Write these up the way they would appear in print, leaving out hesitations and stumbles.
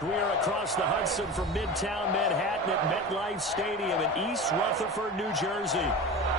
We are across the Hudson from Midtown Manhattan at MetLife Stadium in East Rutherford, New Jersey.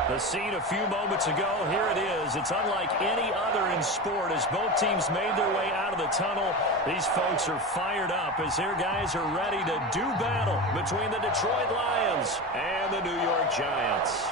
The scene a few moments ago, here it is. It's unlike any other in sport as both teams made their way out of the tunnel. These folks are fired up as their guys are ready to do battle between the Detroit Lions and the New York Giants.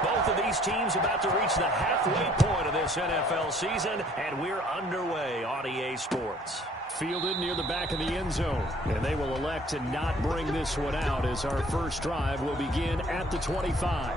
Both of these teams about to reach the halfway point of this NFL season, and we're underway on EA Sports. Fielded near the back of the end zone, and they will elect to not bring this one out as our first drive will begin at the 25.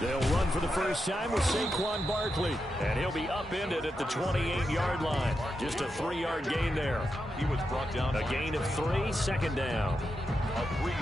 They'll run for the first time with Saquon Barkley, and he'll be upended at the 28-yard line. Just a 3-yard gain there. He was brought down. A gain of 3, second down.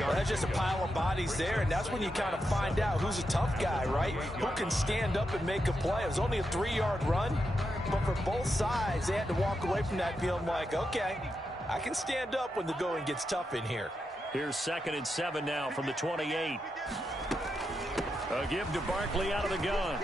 That's just a pile of bodies there, and that's when you kind of find out who's a tough guy, right? Who can stand up and make a play. It was only a 3-yard run, but for both sides, they had to walk away from that feeling like, okay, I can stand up when the going gets tough in here. Here's 2nd and 7 now from the 28. A give to Barkley out of the gun.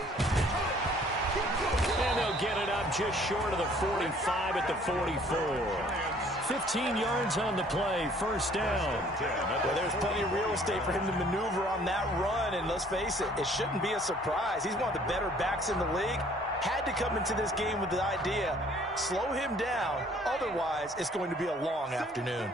And they'll get it up just short of the 45 at the 44. 15 yards on the play, first down. Well, there's plenty of real estate for him to maneuver on that run, and let's face it, it shouldn't be a surprise. He's one of the better backs in the league. Had to come into this game with the idea, slow him down, otherwise it's going to be a long afternoon.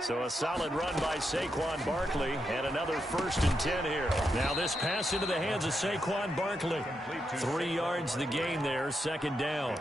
So a solid run by Saquon Barkley and another 1st and 10 here. Now this pass into the hands of Saquon Barkley. 3 yards the gain there, second down.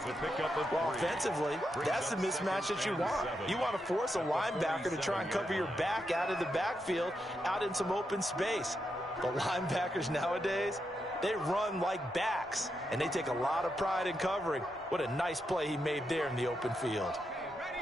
Well, offensively, that's the mismatch that you want. You want to force a linebacker to try and cover your back out of the backfield, out in some open space. The linebackers nowadays, they run like backs, and they take a lot of pride in covering. What a nice play he made there in the open field.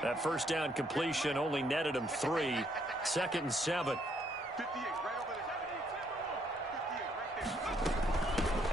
That first down completion only netted him 3. 2nd and 7.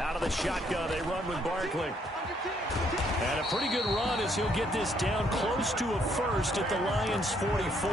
Out of the shotgun, they run with Barkley. And a pretty good run as he'll get this down close to a first at the Lions' 44.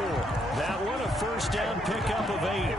That one a first down pickup of 8.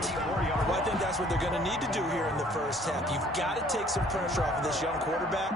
Well, I think that's what they're going to need to do here in the first half. You've got to take some pressure off of this young quarterback,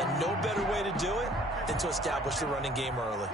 and no better way to do it than to establish the running game early.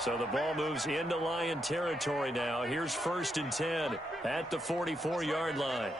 So the ball moves into Lion territory now. Here's 1st and 10 at the 44-yard line.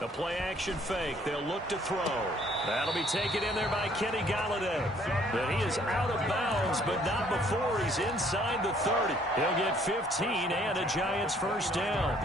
The play-action fake. They'll look to throw. That'll be taken in there by Kenny Galladay. But he is out of bounds, but not before he's inside the 30. He'll get 15 and a Giants first down.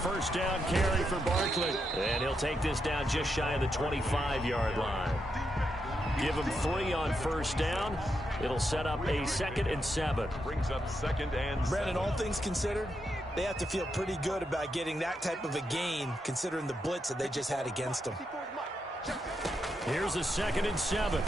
First down carry for Barkley. And he'll take this down just shy of the 25-yard line. Give him 3 on first down. It'll set up a 2nd and 7. Brings up 2nd and 7. Brandon, all things considered, they have to feel pretty good about getting that type of a gain considering the blitz that they just had against them. Here's a 2nd and 7.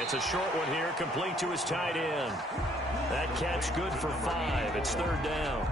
It's a short one here, complete to his tight end. That catch good for 5. It's 3rd down.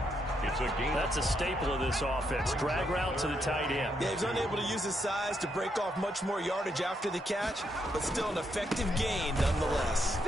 That's a staple of this offense. Drag route to the tight end. Yeah, he's unable to use his size to break off much more yardage after the catch, but still an effective gain nonetheless.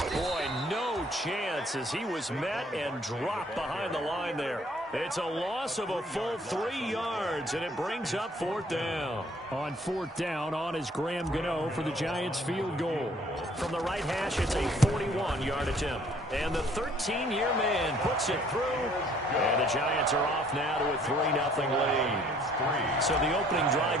Boy, no chance as he was met and dropped behind the line there. It's a loss of a full 3 yards, and it brings up 4th down. On 4th down, on is Graham Gano for the Giants field goal. From the right hash, it's a 41-yard attempt. And the 13-year man puts it through. And the Giants are off now to a 3-0 lead. So the opening drive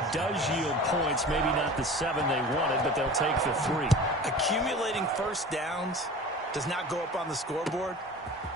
does yield points, maybe not the 7 they wanted, but they'll take the 3. Accumulating first downs does not go up on the scoreboard,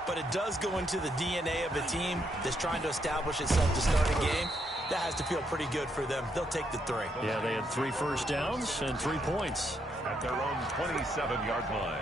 but it does go into the DNA of a team that's trying to establish itself to start a game. That has to feel pretty good for them. They'll take the 3. Yeah, they had 3 first downs and 3 points. At their own 27-yard line.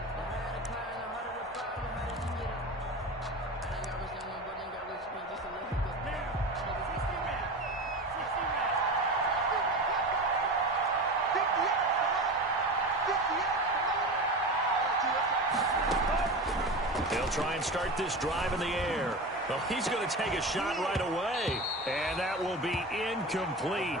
They'll try and start this drive in the air. Well, he's going to take a shot right away. And that will be incomplete.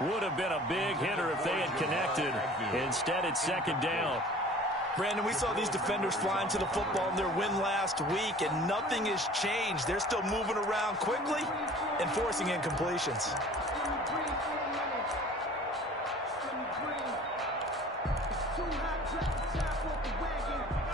Would have been a big hitter if they had connected. Instead, it's second down. Brandon, we saw these defenders flying to the football in their win last week, and nothing has changed. They're still moving around quickly and forcing incompletions.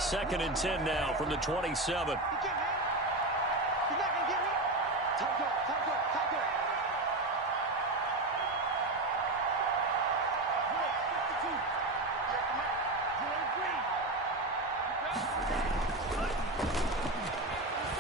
Second and 10 now from the 27.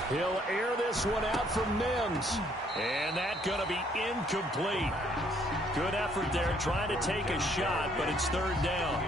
He'll air this one out from Mims. And that's going to be incomplete. Good effort there trying to take a shot, but it's third down.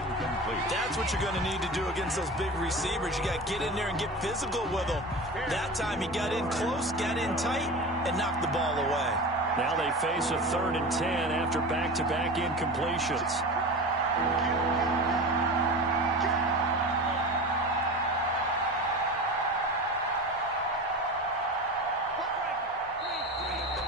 That's what you're going to need to do against those big receivers. You got to get in there and get physical with them. That time he got in close, got in tight, and knocked the ball away. Now they face a third and 10 after back-to-back incompletions.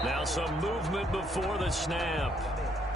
Now some movement before the snap.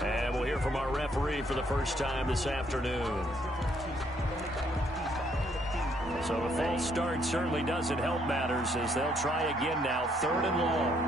And we'll hear from our referee for the first time this afternoon. So the false start certainly doesn't help matters as they'll try again now, third and long.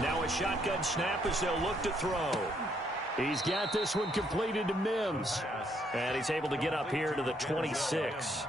Now a shotgun snap as they'll look to throw. He's got this one completed to Mims. And he's able to get up here to the 26.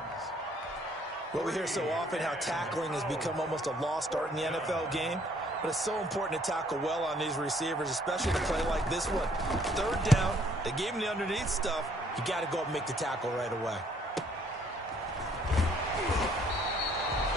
Well, we hear so often how tackling has become almost a lost art in the NFL game. But it's so important to tackle well on these receivers, especially to play like this one. Third down, they gave him the underneath stuff. You got to go up and make the tackle right away.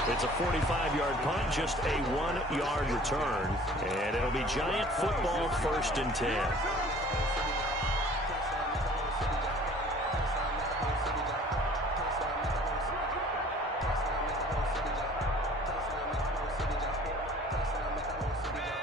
It's a 45-yard punt, just a 1-yard return. And it'll be Giant football, first and 10.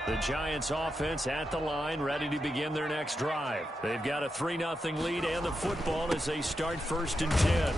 The Giants offense at the line, ready to begin their next drive. They've got a 3-0 lead and the football as they start first and 10.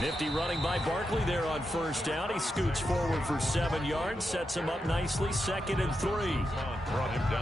Nifty running by Barkley there on first down. He scoots forward for 7 yards, sets him up nicely, second and 3.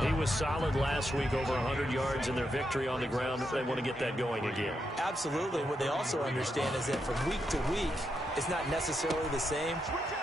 He was solid last week, over 100 yards in their victory on the ground. They want to get that going again. Absolutely. What they also understand is that from week to week, it's not necessarily the same,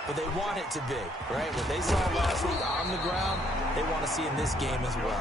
but they want it to be, right? What they saw last week on the ground, they want to see in this game as well.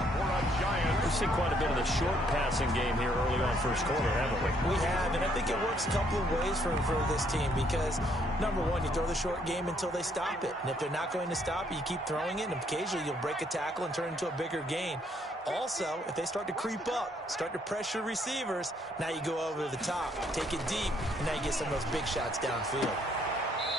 We've seen quite a bit of the short passing game here early on first quarter, haven't we? We have, and I think it works a couple of ways for this team because, number one, you throw the short game until they stop it. And if they're not going to stop it, you keep throwing it, and occasionally you'll break a tackle and turn it into a bigger gain. Also, if they start to creep up, start to pressure receivers, now you go over the top, take it deep, and now you get some of those big shots downfield.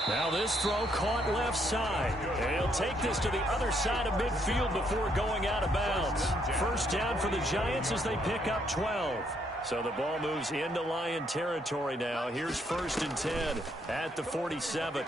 Now this throw caught left side. And he'll take this to the other side of midfield before going out of bounds. First down for the Giants as they pick up 12. So the ball moves into Lion territory now. Here's first and 10 at the 47.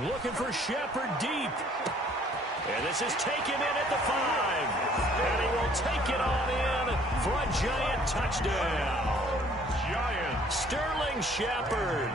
Looking for Shepard deep. And this is taken in at the 5. And he will take it on in for a Giant touchdown. Sterling Shepard,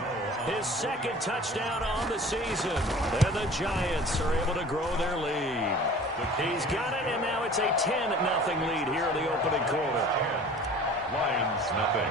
his second touchdown on the season. And the Giants are able to grow their lead. He's got it, and now it's a 10-0 lead here in the opening quarter. Lions, nothing.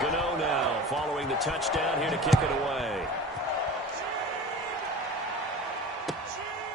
Gano now following the touchdown here to kick it away.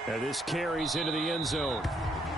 And this carries into the end zone.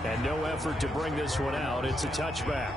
And no effort to bring this one out. It's a touchback.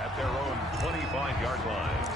At their own 25-yard line.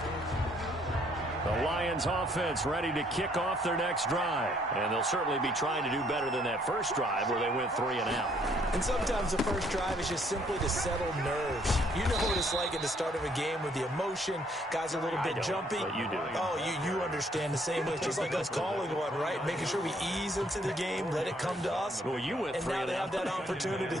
The Lions offense ready to kick off their next drive. And they'll certainly be trying to do better than that first drive where they went 3 and out. And sometimes the first drive is just simply to settle nerves. You know what it's like at the start of a game with the emotion. Guys are a little bit jumpy. But you do. Oh, you understand the same way. It's just like us calling one, right? Making sure we ease into the game, let it come to us. Well, you went 3 and and now out. they have that opportunity.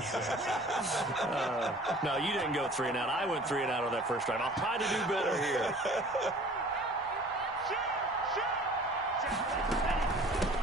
No, you didn't go 3 and out. I went 3 and out on that first drive. I'll try to do better here.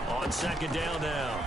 On second down now,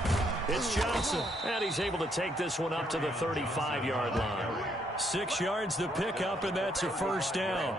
it's Johnson, and he's able to take this one up to the 35-yard line. 6 yards to pick up, and that's a first down.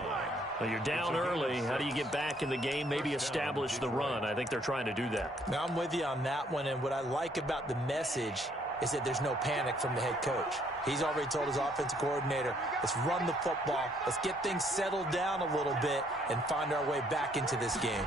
Well, you're down early. How do you get back in the game, maybe establish the run? I think they're trying to do that. Now, I'm with you on that one, and what I like about the message is that there's no panic from the head coach. He's already told his offensive coordinator, let's run the football, let's get things settled down a little bit and find our way back into this game.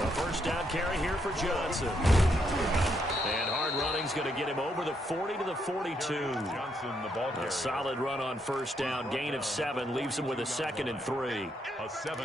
A first down carry here for Johnson. And hard running's going to get him over the 40 to the 42. Johnson, the ball carrier. A solid run on first down. Gain of 7 leaves him with a 2nd and 3.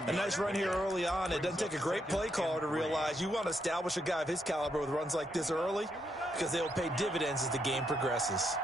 A nice run here early on. It doesn't take a great play caller to realize you want to establish a guy of his caliber with runs like this early because they'll pay dividends as the game progresses.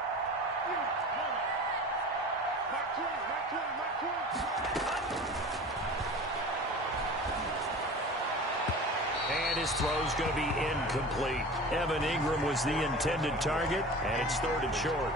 And his throw's going to be incomplete. Evan Ingram was the intended target, and it's 3rd and short.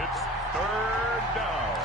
It's 3rd down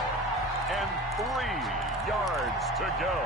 and 3 yards to go.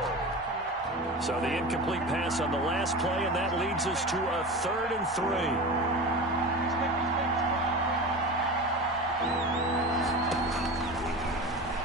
So the incomplete pass on the last play, and that leads us to a 3rd and 3.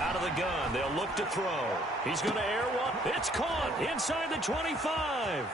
Out of the gun, they'll look to throw. He's going to air one. It's caught inside the 25.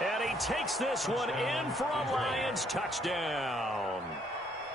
And he takes this one in for a Lions touchdown.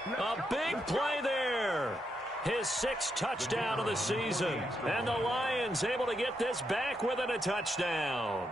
A big play there. His 6th touchdown of the season. And the Lions able to get this back within a touchdown.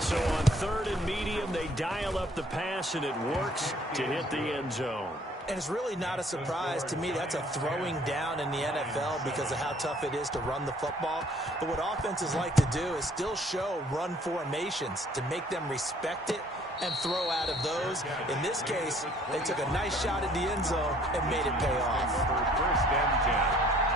So on 3rd and medium, they dial up the pass, and it works to hit the end zone. And it's really not a surprise to me. That's a throwing down in the NFL because of how tough it is to run the football. But what offenses like to do is still show run formations to make them respect it and throw out of those. In this case, they took a nice shot at the end zone and made it pay off. First and 10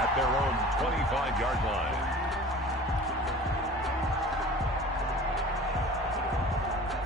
at their own 25-yard line.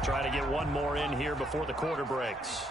Try to get one more in here before the quarter breaks.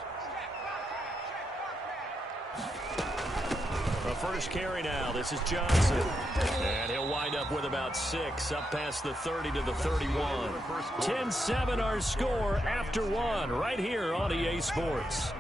The first carry now. This is Johnson. And he'll wind up with about 6 up past the 30 to the 31. 10-7 our score after 1 right here on EA Sports.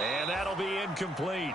And that'll be incomplete.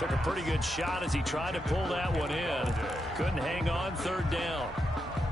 Took a pretty good shot as he tried to pull that one in. Couldn't hang on. 3rd down.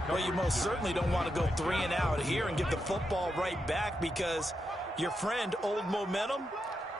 Well, you most certainly don't want to go 3 and out here and get the football right back because your friend, Old Momentum,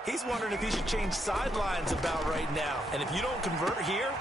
he's wondering if he should change sidelines about right now. And if you don't convert here,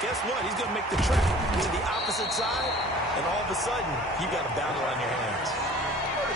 guess what? He's going to make the trek to the opposite side, and all of a sudden, you got a battle on your hands.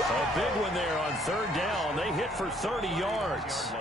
A big one there on 3rd down. They hit for 30 yards.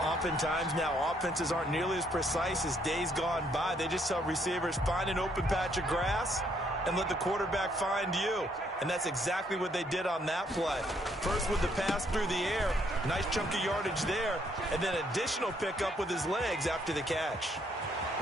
Oftentimes now, offenses aren't nearly as precise as days gone by. They just tell receivers, find an open patch of grass and let the quarterback find you. And that's exactly what they did on that play. First with the pass through the air, nice chunk of yardage there, and then additional pickup with his legs after the catch.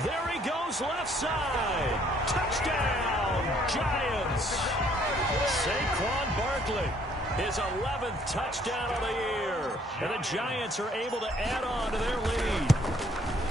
There he goes left side. Touchdown, Giants. Saquon Barkley, his 11th touchdown of the year. And the Giants are able to add on to their lead.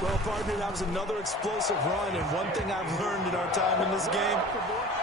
Well, partner, that was another explosive run, and one thing I've learned in our time in this game,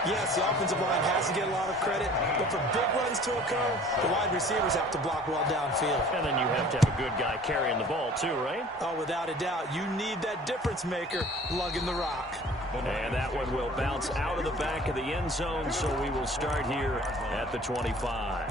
yes, the offensive line has to get a lot of credit, but for big runs to occur, the wide receivers have to block well downfield. And then you have to have a good guy carrying the ball too, right? Oh, without a doubt. You need that difference maker lugging the rock. And that one will bounce out of the back of the end zone, so we will start here at the 25.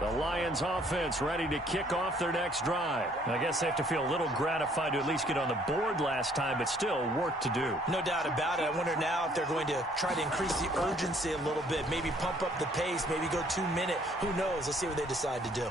The Lions offense ready to kick off their next drive. I guess they have to feel a little gratified to at least get on the board last time, but still work to do. No doubt about it. I wonder now if they're going to try to increase the urgency a little bit, maybe pump up the pace, maybe go 2-minute. Who knows? Let's see what they decide to do.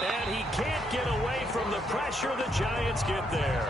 And he can't get away from the pressure. The Giants get there.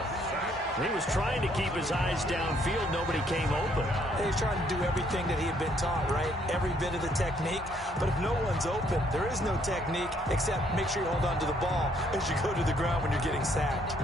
He was trying to keep his eyes downfield. Nobody came open. He's trying to do everything that he had been taught, right? Every bit of the technique. But if no one's open, there is no technique except make sure you hold on to the ball as you go to the ground when you're getting sacked.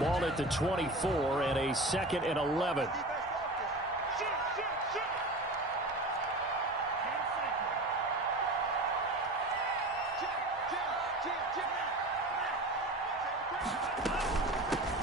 Ball at the 24 and a 2nd and 11.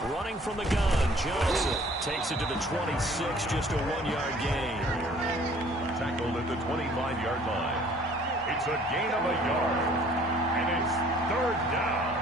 Running from the gun, Johnson takes it to the 26, just a 1-yard gain. Tackled at the 25-yard line. It's a gain of a yard, and it's third down.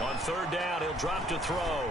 On third down, he'll drop to throw.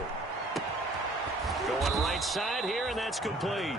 Going right side here, and that's complete.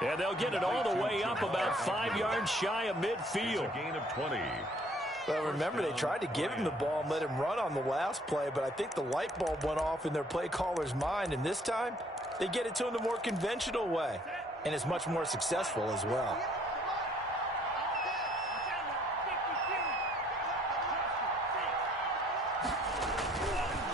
And they'll get it all the way up about 5 yards shy of midfield. It's a gain of 20. Well, remember, they tried to give him the ball and let him run on the last play, but I think the light bulb went off in their play caller's mind, and this time they get it to him the more conventional way, and it's much more successful as well.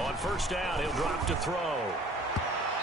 On first down, he'll drop to throw.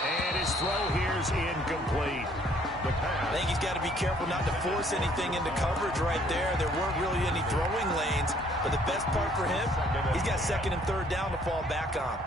And his throw here's incomplete. I think he's got to be careful not to force anything into coverage right there. There weren't really any throwing lanes, but the best part for him, he's got second and third down to fall back on.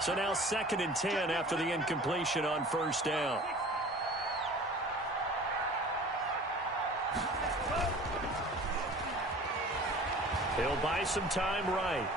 So now 2nd and 10 after the incompletion on first down. He'll buy some time right.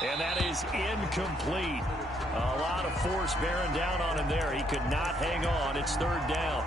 And that is incomplete. A lot of force bearing down on him there. He could not hang on. It's third down.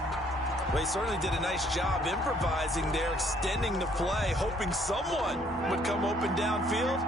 Well, he certainly did a nice job improvising there, extending the play, hoping someone would come open downfield,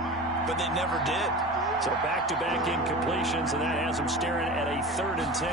but they never did. So back-to-back incompletions, and that has him staring at a 3rd and 10.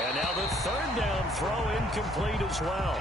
And now the third down throw incomplete as well.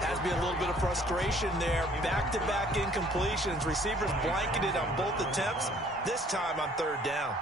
Has to be a little bit of frustration there. Back-to-back incompletions. Receivers blanketed on both attempts, this time on third down.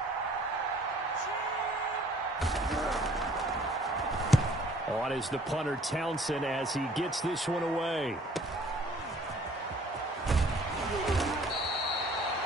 On is the punter Townsend as he gets this one away.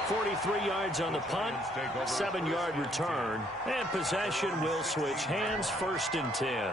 43 yards on the punt, 7-yard return, and possession will switch hands, 1st and 10.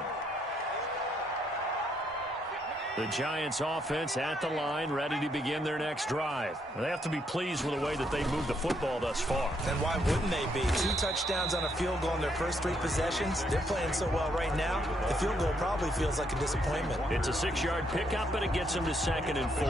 The Giants offense at the line, ready to begin their next drive. They have to be pleased with the way that they moved the football thus far. And why wouldn't they be? 2 touchdowns on a field goal in their first 3 possessions. They're playing so well right now, the field goal probably feels like a disappointment. It's a 6-yard pickup, but it gets them to 2nd and 4.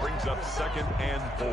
Brings up 2nd and 4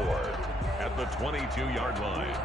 at the 22-yard line.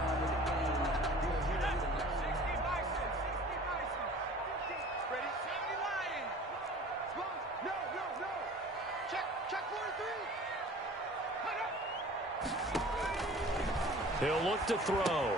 He'll look to throw.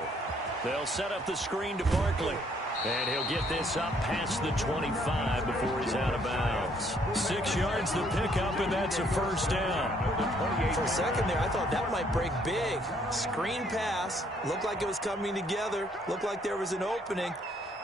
They'll set up the screen to Barkley. And he'll get this up past the 25 before he's out of bounds. 6 yards to pick up, and that's a 1st down. For a second there, I thought that might break big. Screen pass. Looked like it was coming together. Looked like there was an opening.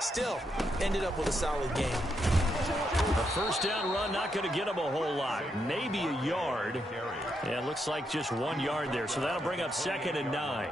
Still, ended up with a solid game. A 1st down run, not going to get him a whole lot. Maybe a yard. Yeah, it looks like just 1 yard there. So that'll bring up 2nd and 9.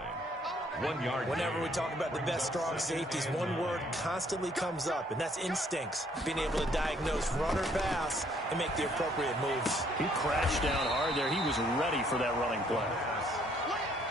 1 yard. Whenever we talk about the best strong safeties, one word constantly comes up, and that's instincts. Being able to diagnose run or pass and make the appropriate moves. He crashed down hard there. He was ready for that running play.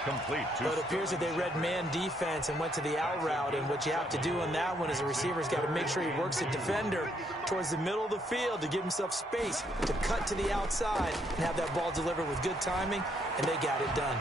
Complete. But it appears that they read man defense and went to the out route, and what you have to do on that one is a receiver's got to make sure he works a defender towards the middle of the field to give himself space to cut to the outside and have that ball delivered with good timing, and they got it done.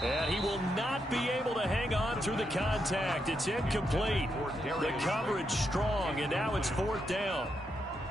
And he will not be able to hang on through the contact. It's incomplete. The coverage strong, and now it's 4th down.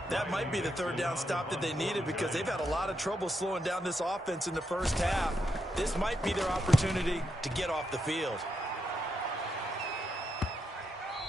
That might be the 3rd down stop that they needed because they've had a lot of trouble slowing down this offense in the first half. This might be their opportunity to get off the field.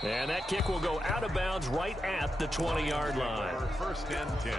And that kick will go out of bounds right at the 20-yard line. 1st and 10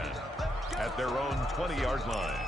at their own 20-yard line.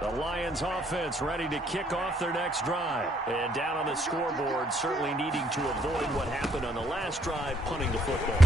The Lions offense ready to kick off their next drive. And down on the scoreboard, certainly needing to avoid what happened on the last drive, punting the football.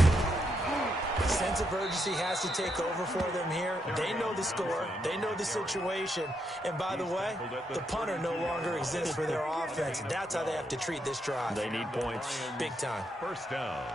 Sense of urgency has to take over for them here. They know the score. They know the situation. And by the way, the punter no longer exists for their offense. That's how they have to treat this drive. They need points. Big time. 1st down.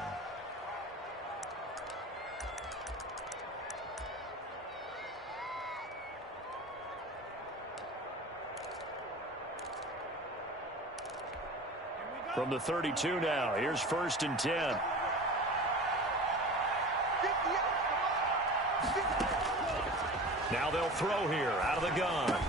From the 32 now, here's 1st and 10. Now they'll throw here out of the gun.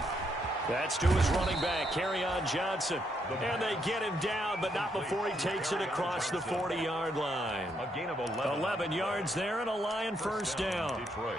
That's to his running back, Kerryon Johnson. And they get him down, but not before he takes it across the 40-yard line. A gain of 11. 11 yards there and a Lion first down. Detroit.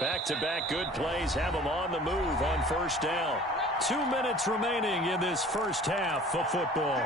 Back-to-back good plays have them on the move on 1st down. 2 minutes remaining in this first half of football.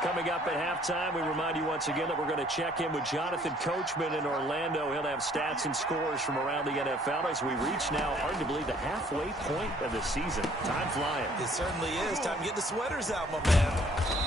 Coming up at halftime, we remind you once again that we're going to check in with Jonathan Coachman in Orlando. He'll have stats and scores from around the NFL as we reach now, hard to believe, the halfway point of the season. Time flying. It certainly is. Time to get the sweaters out, my man.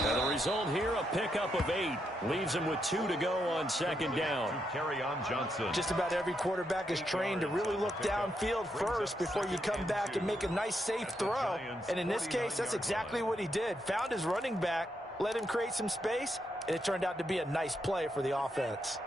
And the result here, a pickup of 8. Leaves him with 2 to go on 2nd down. To Kerryon Johnson. Just about every quarterback is trained to really look downfield first before you come back and make a nice, safe throw. And in this case, that's exactly what he did. Found his running back, let him create some space, and it turned out to be a nice play for the offense.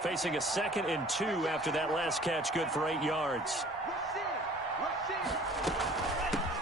Facing a 2nd and 2 after that last catch, good for 8 yards.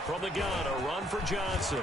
From the gun, a run for Johnson.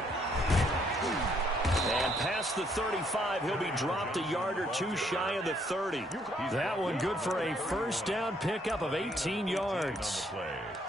And past the 35, he'll be dropped a yard or 2 shy of the 30. That one good for a first down pickup of 18 yards.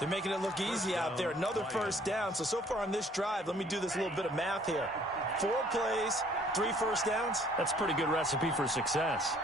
They're making it look easy out there. Another first down. So far on this drive, let me do this little bit of math here. 4 plays, 3 first downs. That's a pretty good recipe for success.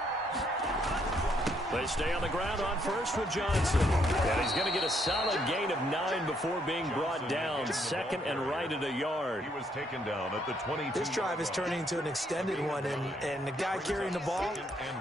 They stay on the ground on first with Johnson. And he's going to get a solid gain of 9 before being brought down. 2nd and right at a yard. He was taken down at the 22. This drive is turning into an extended one, and the guy carrying the ball,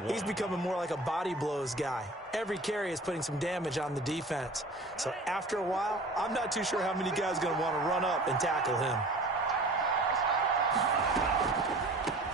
he's becoming more like a body blows guy. Every carry is putting some damage on the defense. So after a while, I'm not too sure how many guys are going to want to run up and tackle him.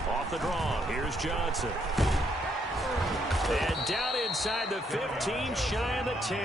Off the draw, here's Johnson. And down inside the 15, shy of the 10.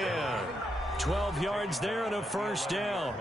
12 yards there and a first down.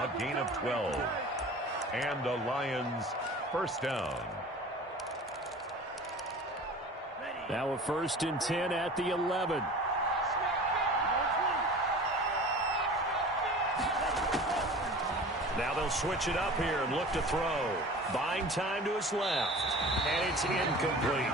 A gain of 12. And the Lions first down. Now a 1st and 10 at the 11. Now they'll switch it up here and look to throw. Buying time to his left. And it's incomplete.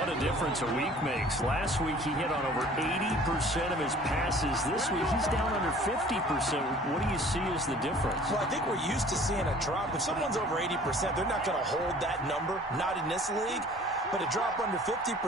What a difference a week makes. Last week he hit on over 80% of his passes. This week he's down under 50%. What do you see as the difference? Well, I think we're used to seeing a drop. If someone's over 80%, they're not going to hold that number. Not in this league. But a drop under 50%,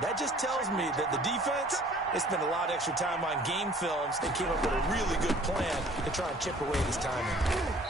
that just tells me that the defense, they spent a lot of extra time on game films. They came up with a really good plan to try and chip away his timing.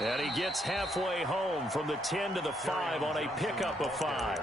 And he gets halfway home from the 10 to the 5 on a pickup of 5.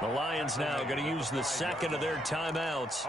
The Lions now going to use the 2nd of their timeouts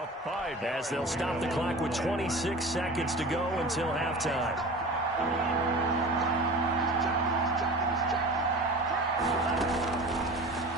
as they'll stop the clock with 26 seconds to go until halftime.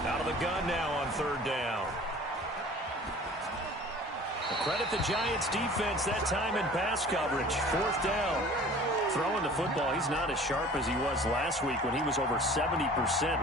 Out of the gun now on 3rd down. Credit the Giants defense that time in pass coverage. 4th down. Throwing the football, he's not as sharp as he was last week when he was over 70%.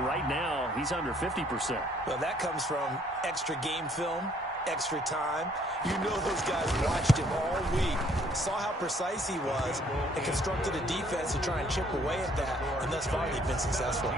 Right now, he's under 50%. Well, that comes from extra game film, extra time. You know those guys watched him all week, saw how precise he was, and constructed a defense to try and chip away at that, and thus far they've been successful.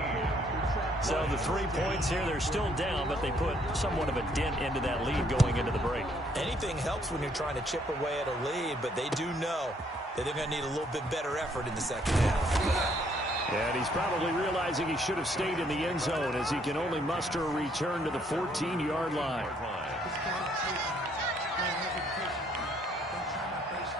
So the 3 points here, they're still down, but they put somewhat of a dent into that lead going into the break. Anything helps when you're trying to chip away at a lead, but they do know that they're going to need a little bit better effort in the second half. And he's probably realizing he should have stayed in the end zone as he can only muster a return to the 14-yard line.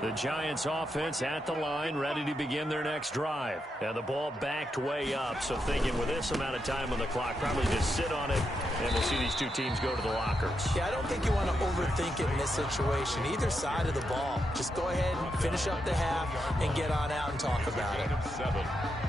The Giants offense at the line, ready to begin their next drive. And the ball backed way up, so thinking with this amount of time on the clock, probably just sit on it, and we'll see these two teams go to the lockers. Yeah, I don't think you want to overthink it in this situation. Either side of the ball. Just go ahead and finish up the half and get on out and talk about it. 7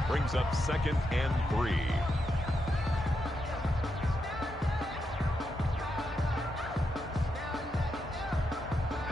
brings up 2nd and 3.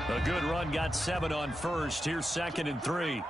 A good run got 7 on first. Here's 2nd and 3.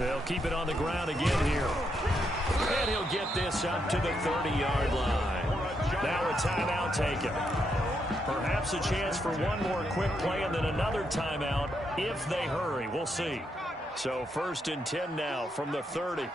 They'll keep it on the ground again here. And he'll get this up to the 30-yard line. Now a timeout taken. Perhaps a chance for one more quick play and then another timeout if they hurry. We'll see. So 1st and 10 now from the 30.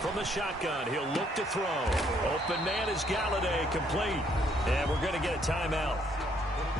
From the shotgun, he'll look to throw. Open man is Galladay, complete. And we're going to get a timeout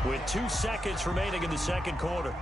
with 2 seconds remaining in the second quarter.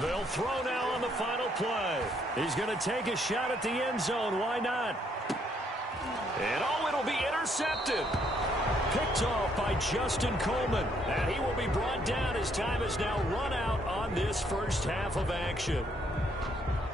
They'll throw now on the final play. He's going to take a shot at the end zone. Why not? And it'll be intercepted. Picked off by Justin Coleman. And he will be brought down as time has now run out on this first half of action.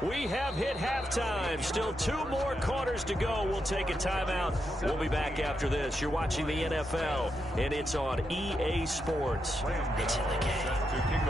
We have hit halftime. Still 2 more quarters to go. We'll take a timeout. We'll be back after this. You're watching the NFL, and it's on EA Sports. It's in the game.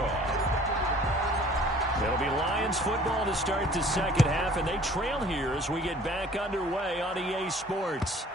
It'll be Lions football to start the second half, and they trail here as we get back underway on EA Sports.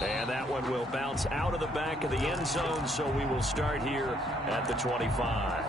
And that one will bounce out of the back of the end zone, so we will start here at the 25.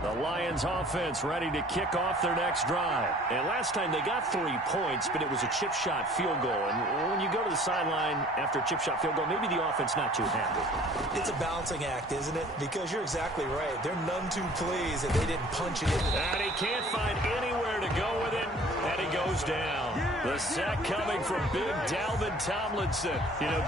The Lions offense ready to kick off their next drive. And last time they got 3 points, but it was a chip shot field goal. And when you go to the sideline after a chip shot field goal, maybe the offense not too happy. It's a balancing act, isn't it? Because you're exactly right. They're none too pleased that they didn't punch it in. And he can't find anywhere to go with it, and he goes down. The sack coming from big Dalvin Tomlinson. You know,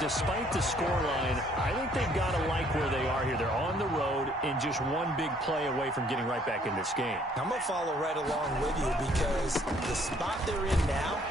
despite the scoreline, I think they've got to like where they are here. They're on the road and just one big play away from getting right back in this game. I'm going to follow right along with you because the spot they're in now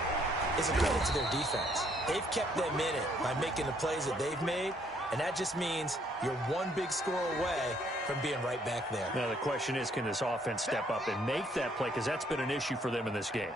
is a credit to their defense. They've kept them in it by making the plays that they've made, and that just means you're one big score away from being right back there. Now the question is, can this offense step up and make that play? Because that's been an issue for them in this game.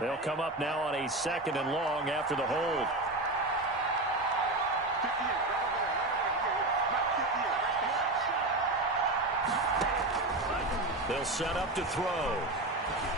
They'll come up now on a 2nd and long after the hold. They'll set up to throw.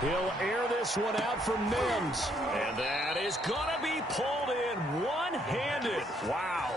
He'll air this one out for Mims. And that is going to be pulled in one-handed. Wow.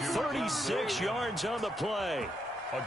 36 yards on the play.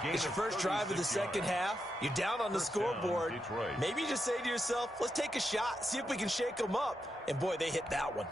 It's your first drive of the second half. You're down on the scoreboard. Maybe you just say to yourself, let's take a shot, see if we can shake them up. And, boy, they hit that one.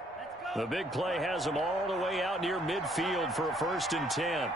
The big play has them all the way out near midfield for a 1st and 10.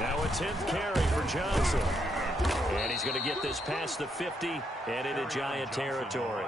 Now a 10th carry for Johnson. And he's going to get this past the 50 and into Giant territory.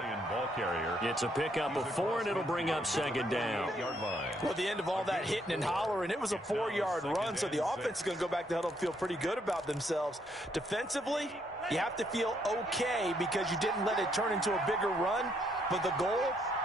It's a pickup of 4, and it'll bring up 2nd down. Well, at the end of all that hitting and hollering, it was a 4-yard run, so the offense is going to go back to huddle and feel pretty good about themselves. Defensively, you have to feel okay because you didn't let it turn into a bigger run, but the goal,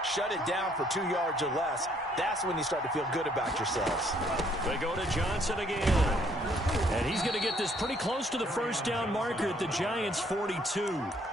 shut it down for 2 yards or less. That's when you start to feel good about yourselves. They go to Johnson again. And he's going to get this pretty close to the first down marker at the Giants' 42.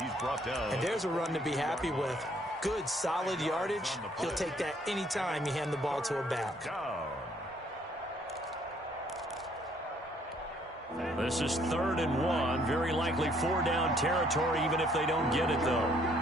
He's brought down. And there's a run to be happy with. Good, solid yardage. He'll take that anytime you hand the ball to a back. This is 3rd and 1. Very likely 4-down territory, even if they don't get it, though.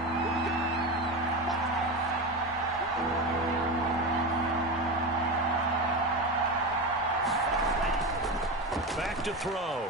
Back to throw.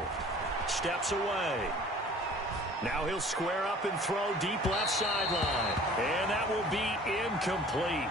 Steps away. Now he'll square up and throw deep left sideline. And that will be incomplete.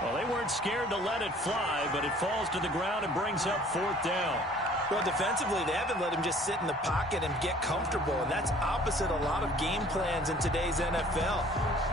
Well, they weren't scared to let it fly, but it falls to the ground and brings up 4th down. Well, defensively, they haven't let him just sit in the pocket and get comfortable, and that's opposite a lot of game plans in today's NFL.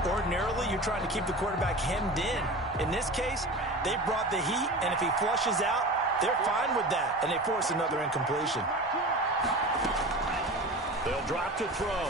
Ordinarily, you're trying to keep the quarterback hemmed in. In this case, they brought the heat, and if he flushes out, they're fine with that, and they force another incompletion. They'll drop to throw.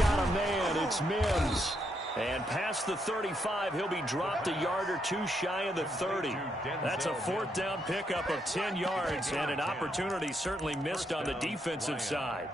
Got a man. It's Mims. And past the 35, he'll be dropped a yard or 2 shy of the 30. That's a 4th down pickup of 10 yards, and an opportunity certainly missed on the defensive side.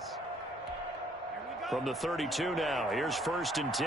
From the 32 now, here's 1st and 10.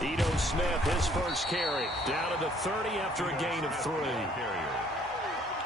Ito Smith, his first carry. Down to the 30 after a gain of 3.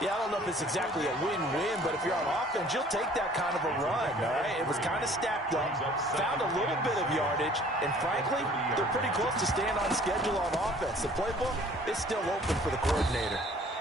Yeah, I don't know if it's exactly a win-win, but if you're on offense, you'll take that kind of a run, all right? It was kind of stacked up, found a little bit of yardage, and frankly, they're pretty close to staying on schedule on offense. The playbook is still open for the coordinator.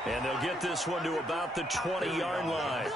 And they'll get this one to about the 20-yard line.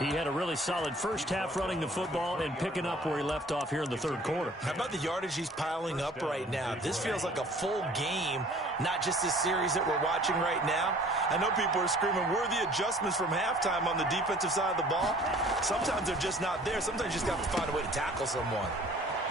He had a really solid first half running the football and picking up where he left off here in the 3rd quarter. How about the yardage he's piling up right now? This feels like a full game, not just this series that we're watching right now. I know people are screaming, where are the adjustments from halftime on the defensive side of the ball? Sometimes they're just not there. Sometimes you just got to find a way to tackle someone.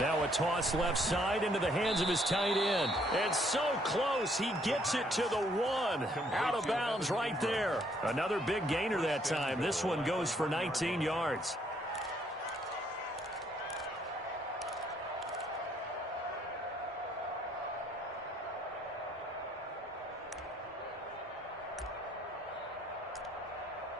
Now a toss left side into the hands of his tight end. And so close, he gets it to the 1. Out of bounds right there. Another big gainer that time. This one goes for 19 yards.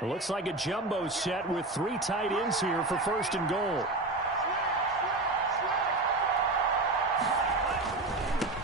It looks like a jumbo set with 3 tight ends here for 1st and goal.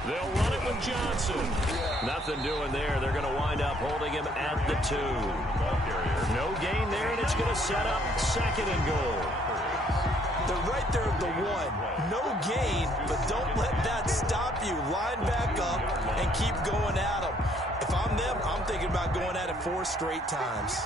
They'll run it with Johnson. Nothing doing there. They're going to wind up holding him at the 2. No gain there, and it's going to set up 2nd and goal. They're right there at the 1. No gain, but don't let that stop you. Line back up and keep going at them. If I'm them, I'm thinking about going at it 4 straight times.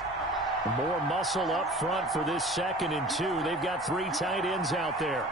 More muscle up front for this 2nd and 2. They've got 3 tight ends out there.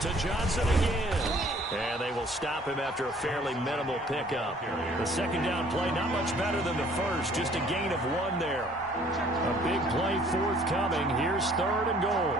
To Johnson again. And they will stop him after a fairly minimal pickup. The 2nd down play, not much better than the first. Just a gain of 1 there. A big play forthcoming. Here's 3rd and goal.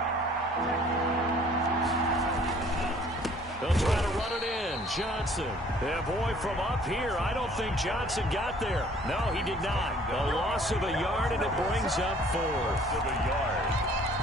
They'll try to run it in. Johnson. Yeah, boy, from up here, I don't think Johnson got there. No, he did not. A loss of a yard, and it brings up 4th. Of a yard.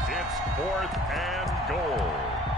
It's 4th and goal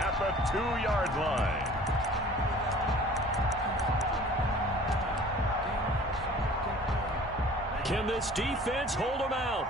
at the 2-yard line. Can this defense hold them out?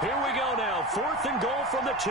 Here we go now. 4th and goal from the 2.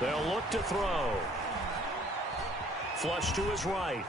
They'll look to throw. Flush to his right.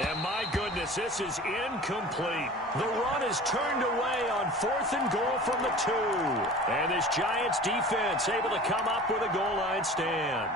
And my goodness, this is incomplete. The run is turned away on 4th and goal from the 2. And this Giants defense able to come up with a goal line stand.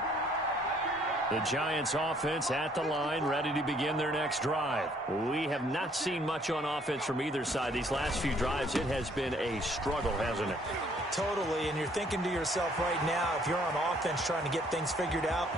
The Giants offense at the line, ready to begin their next drive. We have not seen much on offense from either side. These last few drives, it has been a struggle, hasn't it? Totally, and you're thinking to yourself right now, if you're on offense trying to get things figured out.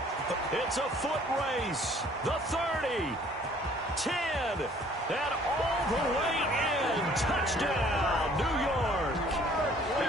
It's a foot race. The 30. 10, and all the way in. Touchdown, New York.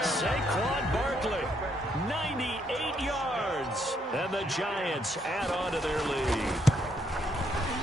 Saquon Barkley, 98 yards. And the Giants add on to their lead.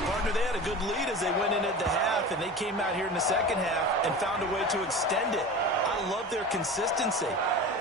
Partner, they had a good lead as they went in at the half, and they came out here in the 2nd half and found a way to extend it. I love their consistency.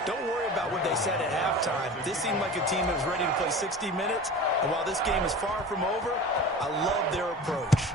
Don't worry about what they said at halftime. This seemed like a team that was ready to play 60 minutes, and while this game is far from over, I love their approach.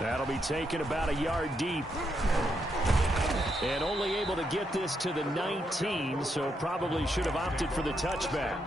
That'll be taken about a yard deep. And only able to get this to the 19, so probably should have opted for the touchback.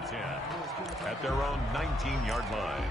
At their own 19-yard line.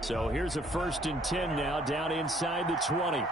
So here's a 1st and 10 now, down inside the 20.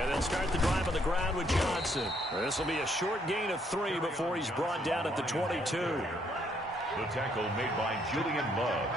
And they'll start the drive on the ground with Johnson. This will be a short gain of 3 before he's brought down at the 22. The tackle made by Julian Love.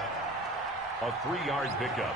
A 3-yard pickup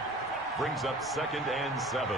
brings up 2nd and 7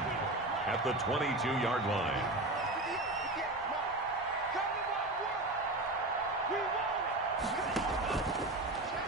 at the 22-yard line.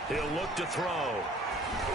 He'll look to throw.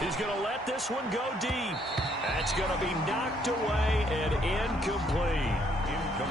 He's going to let this one go deep. That's going to be knocked away and incomplete.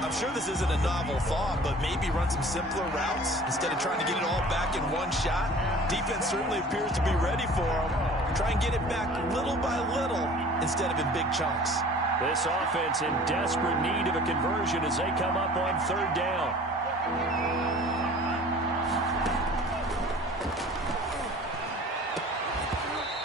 I'm sure this isn't a novel thought, but maybe run some simpler routes instead of trying to get it all back in one shot. Defense certainly appears to be ready for him. Try and get it back little by little instead of in big chunks. This offense in desperate need of a conversion as they come up on 3rd down.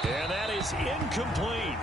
And that is incomplete.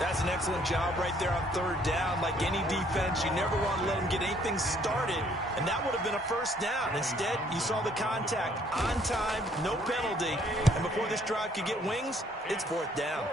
That's an excellent job right there on 3rd down. Like any defense, you never want to let them get anything started, and that would have been a 1st down. Instead, you saw the contact on time, no penalty, and before this drive could get wings, it's 4th down.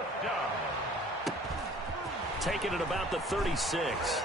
Taken at about the 36.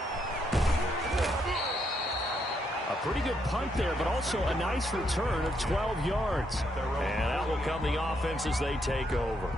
A pretty good punt there, but also a nice return of 12 yards. And out will come the offense as they take over.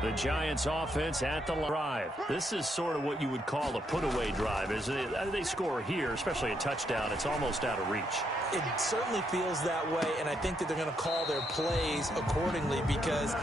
The Giants offense at the drive. This is sort of what you would call a put-away drive. As they score here, especially a touchdown, it's almost out of reach. It certainly feels that way, and I think that they're going to call their plays accordingly, because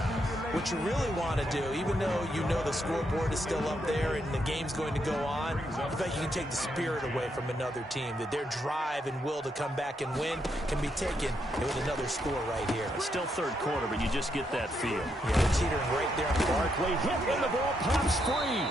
what you really want to do, even though you know the scoreboard is still up there and the game's going to go on, in fact, you can take the spirit away from another team, that their drive and will to come back and win can be taken with another score right here. Still 3rd quarter, but you just get that feel. Yeah, they're teetering right there. Barkley hit and the ball pops free.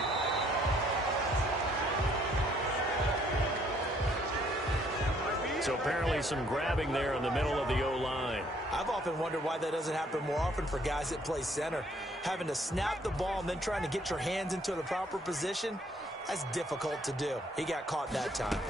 So apparently some grabbing there in the middle of the O-line. I've often wondered why that doesn't happen more often for guys that play center. Having to snap the ball and then trying to get your hands into the proper position, that's difficult to do. He got caught that time.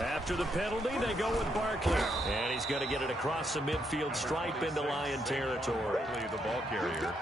After the penalty, they go with Barkley. And he's going to get it across the midfield stripe into Lion territory. The ball carrier.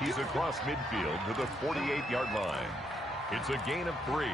He's across midfield to the 48-yard line. It's a gain of 3.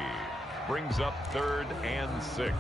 Brings up 3rd and 6.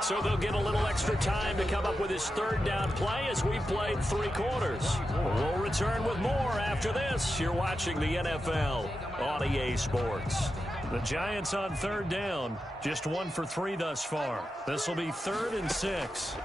So they'll get a little extra time to come up with his 3rd down play as we've played 3 quarters. We'll return with more after this. You're watching the NFL on EA Sports. The Giants on 3rd down, just 1 for 3 thus far. This will be 3rd and 6.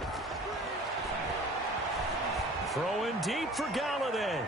Throwing deep for Galladay.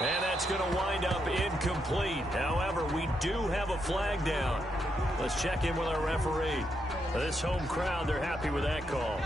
And that's going to wind up incomplete. However, we do have a flag down. Let's check in with our referee. This home crowd, they're happy with that call.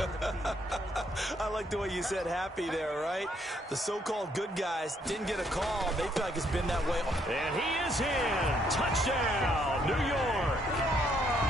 I like the way you said happy there, right? The so-called good guys didn't get a call. They feel like it's been that way. And he is in. Touchdown, New York.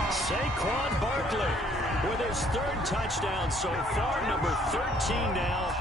Saquon Barkley with his 3rd touchdown so far, number 13 now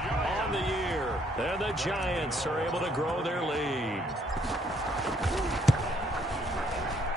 on the year. And the Giants are able to grow their lead.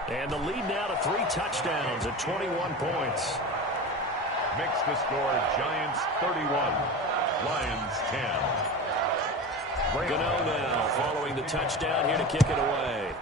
And the lead now to 3 touchdowns at 21 points. Makes the score Giants 31, Lions 10. Gano now following the touchdown here to kick it away.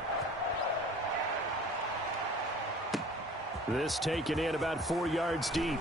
This taken in about 4 yards deep.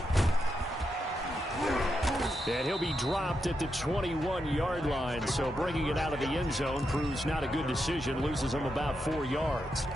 And he'll be dropped at the 21-yard line, so bringing it out of the end zone proves not a good decision, loses him about 4 yards.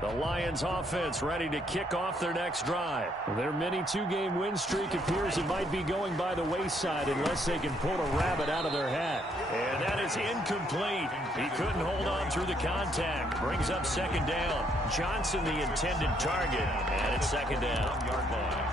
The Lions offense ready to kick off their next drive. Their mini 2-game win streak appears it might be going by the wayside unless they can pull a rabbit out of their hat. And that is incomplete. He couldn't hold on through the contact. Brings up 2nd down. Johnson the intended target. And it's 2nd down. Yard line.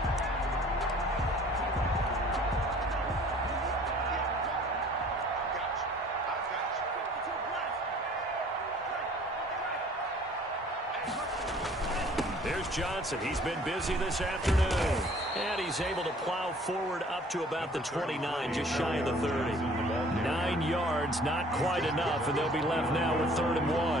Here's Johnson. He's been busy this afternoon. And he's able to plow forward up to about the 29, just shy of the 30. 9 yards, not quite enough, and they'll be left now with 3rd and 1. A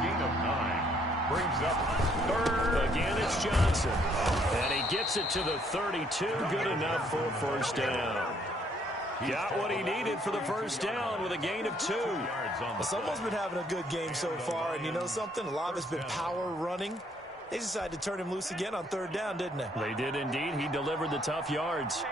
gain of 9 brings up 3rd. Again, it's Johnson. And he gets it to the 32. Good enough for a first down. Got what he needed for the first down with a gain of 2. Well, someone's been having a good game so far, and you know something? A lot of it's been power running. They decided to turn him loose again on 3rd down, didn't they? They did indeed. He delivered the tough yards.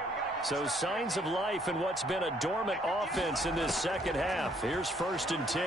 So signs of life in what's been a dormant offense in this second half. Here's 1st and 10.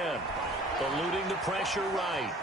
Eluding the pressure right.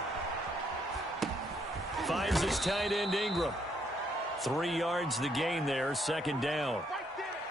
Finds his tight end Ingram. 3 yards the gain there, 2nd down.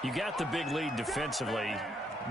You got the big lead defensively.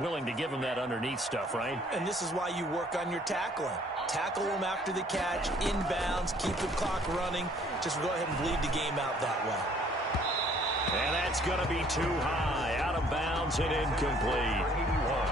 Willing to give him that underneath stuff, right? And this is why you work on your tackling. Tackle him after the catch, inbounds, keep the clock running. Just go ahead and bleed the game out that way. And that's going to be too high. Out of bounds and incomplete.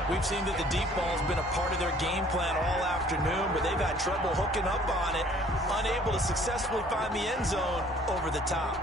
We've seen that the deep ball has been a part of their game plan all afternoon, but they've had trouble hooking up on it, unable to successfully find the end zone over the top.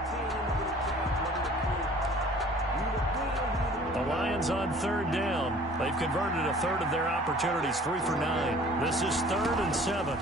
The Lions on 3rd down. They've converted a third of their opportunities, 3 for 9. This is 3rd and 7.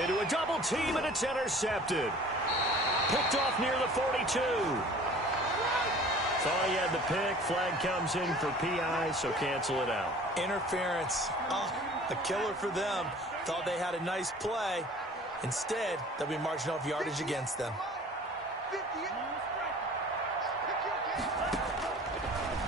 Into a double team, and it's intercepted. Picked off near the 42. Thought he had the pick. Flag comes in for PI, so cancel it out. Interference. Oh, a killer for them. Thought they had a nice play. Instead, they'll be marching off yardage against them.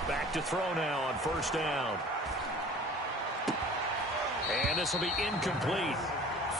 Back to throw now on 1st down. And this will be incomplete.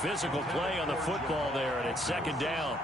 Physical play on the football there, and it's 2nd down.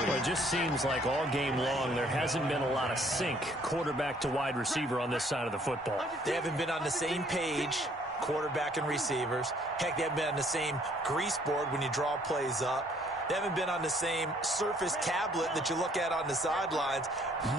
Well, it just seems like all game long there hasn't been a lot of sync quarterback to wide receiver on this side of the football. They haven't been on the same page, quarterback and receivers. Heck, they haven't been on the same grease board when you draw plays up. They haven't been on the same surface tablet that you look at on the sidelines.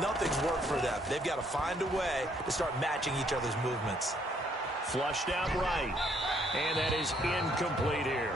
Nothing's worked for them. They've got to find a way to start matching each other's movements. Flushed out right. And that is incomplete here.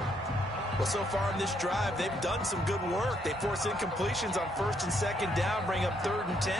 Well, so far in this drive, they've done some good work. They force incompletions on 1st and 2nd down, bring up 3rd and 10.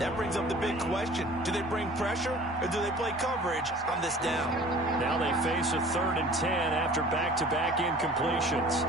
That brings up the big question. Do they bring pressure or do they play coverage on this down? Now they face a 3rd and 10 after back-to-back incompletions.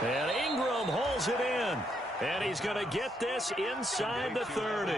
And Ingram holds it in. And he's going to get this inside the 30.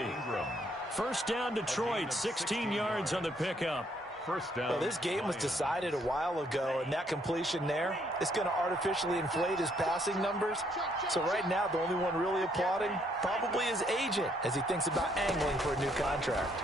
1st down Detroit, 16 yards on the pickup. 1st down. Well, this game was decided a while ago, and that completion there is going to artificially inflate his passing numbers. So right now, the only one really applauding probably his agent as he thinks about angling for a new contract.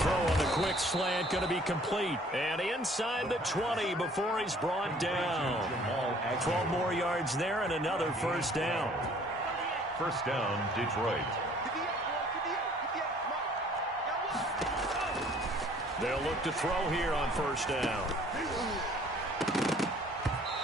Throw on the quick slant, going to be complete. And inside the 20 before he's brought down. 12 more yards there and another 1st down. 1st down, Detroit. They'll look to throw here on 1st down.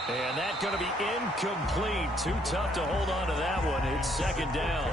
And that's going to be incomplete. Too tough to hold on to that one. It's 2nd down.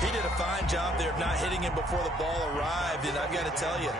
He did a fine job there of not hitting him before the ball arrived, and I've got to tell you,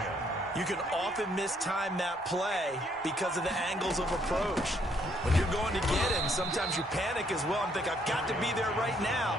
you can often mistime that play because of the angles of approach. When you're going to get him, sometimes you panic as well and think, I've got to be there right now.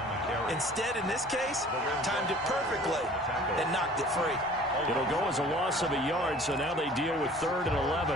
Instead, in this case, timed it perfectly and knocked it free. It'll go as a loss of a yard, so now they deal with 3rd and 11.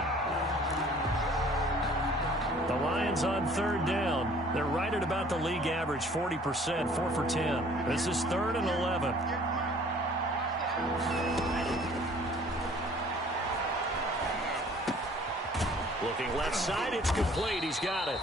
The Lions on 3rd down. They're right at about the league average, 40%, 4 for 10. This is 3rd and 11. Looking left side, it's complete. He's got it.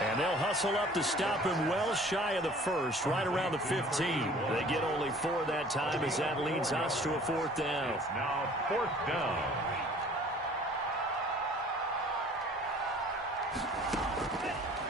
And they'll hustle up to stop him well shy of the 1st, right around the 15. They get only 4 that time as that leads us to a 4th down. It's now 4th down.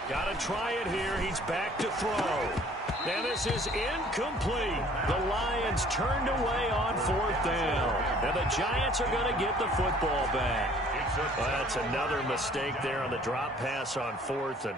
Got to try it here. He's back to throw. And this is incomplete. The Lions turned away on 4th down. And the Giants are going to get the football back. Well, that's another mistake there on the drop pass on fourth, and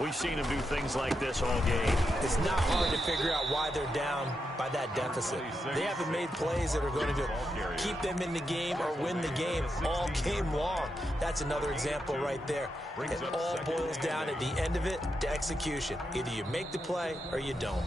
we've seen him do things like this all game. It's not hard to figure out why they're down by that deficit. They haven't made plays that are going to keep them in the game or win the game all game long. That's another example right there. It all boils down at the end of it to execution. Either you make the play or you don't.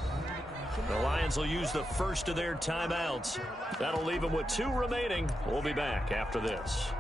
The Lions will use the first of their timeouts. That'll leave them with 2 remaining. We'll be back after this.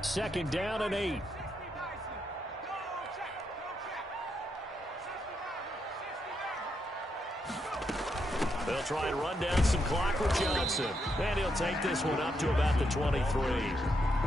Second down and 8. They'll try and run down some clock with Johnson. And he'll take this one up to about the 23.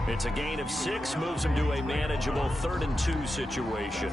It's a gain of 6, moves him to a manageable 3rd and 2 situation.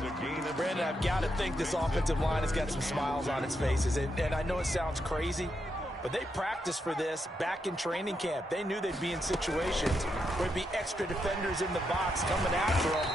Brandon, I've got to think this offensive line has got some smiles on its faces. And I know it sounds crazy, but they practiced for this back in training camp. They knew they'd be in situations where there'd be extra defenders in the box coming after them,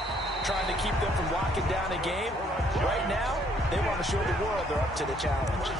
trying to keep them from locking down a game. Right now, they want to show the world they're up to the challenge.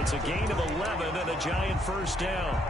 It's a gain of 11 and a Giant first down.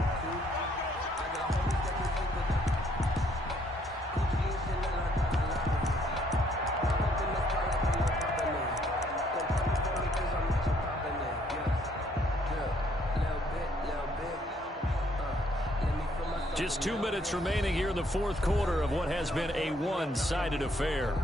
Just 2 minutes remaining here in the fourth quarter of what has been a one-sided affair.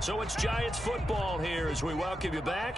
So it's Giants football here as we welcome you back.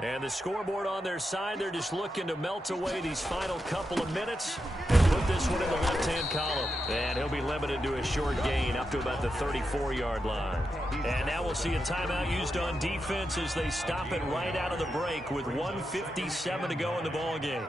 And the scoreboard on their side, they're just looking to melt away these final couple of minutes and put this one in the left-hand column. And he'll be limited to a short gain up to about the 34-yard line. And now we'll see a timeout used on defense as they stop it right out of the break with 1:57 to go in the ball game.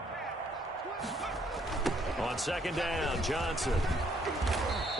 On second down, Johnson.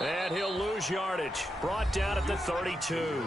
And he'll lose yardage. Brought down at the 32.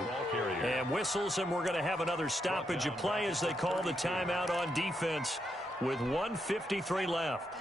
And whistles, and we're going to have another stoppage of play as they call the timeout on defense with 1:53 left.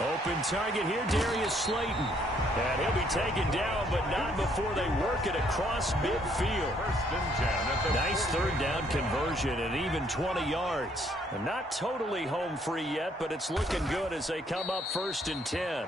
Open target here, Darius Slayton. And he'll be taken down, but not before they work it across midfield. Nice third down conversion and even 20 yards. And not totally home free yet, but it's looking good as they come up 1st and 10.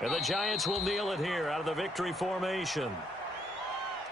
And the Giants will kneel it here out of the victory formation.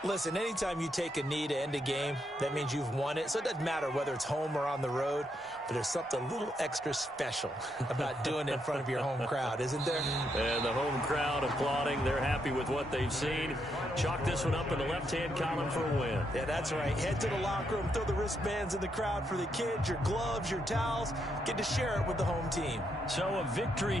Listen, anytime you take a knee to end a game, that means you've won it. So it doesn't matter whether it's home or on the road, but there's something a little extra special about doing it in front of your home crowd, isn't there? And the home crowd applauding. They're happy with what they've seen. Chalk this one up in the left-hand column for a win. Yeah, that's right. Head to the locker room, throw the wristbands in the crowd for the kids, your gloves, your towels. Get to share it with the home team. So a victory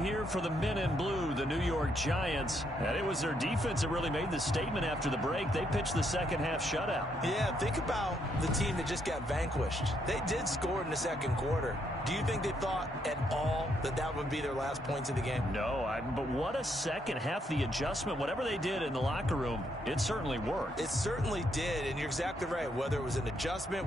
here for the men in blue, the New York Giants. And it was their defense that really made the statement after the break. They pitched the second half shutout. Yeah, think about the team that just got vanquished. They did score in the second quarter. Do you think they thought at all that that would be their last points of the game? No, but what a second half. The adjustment, whatever they did in the locker room, it certainly worked. It certainly did, and you're exactly right. Whether it was an adjustment,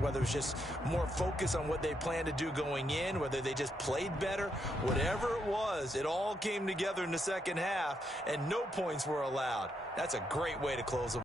whether it was just more focus on what they planned to do going in, whether they just played better, whatever it was, it all came together in the second half, and no points were allowed. That's a great way to close them.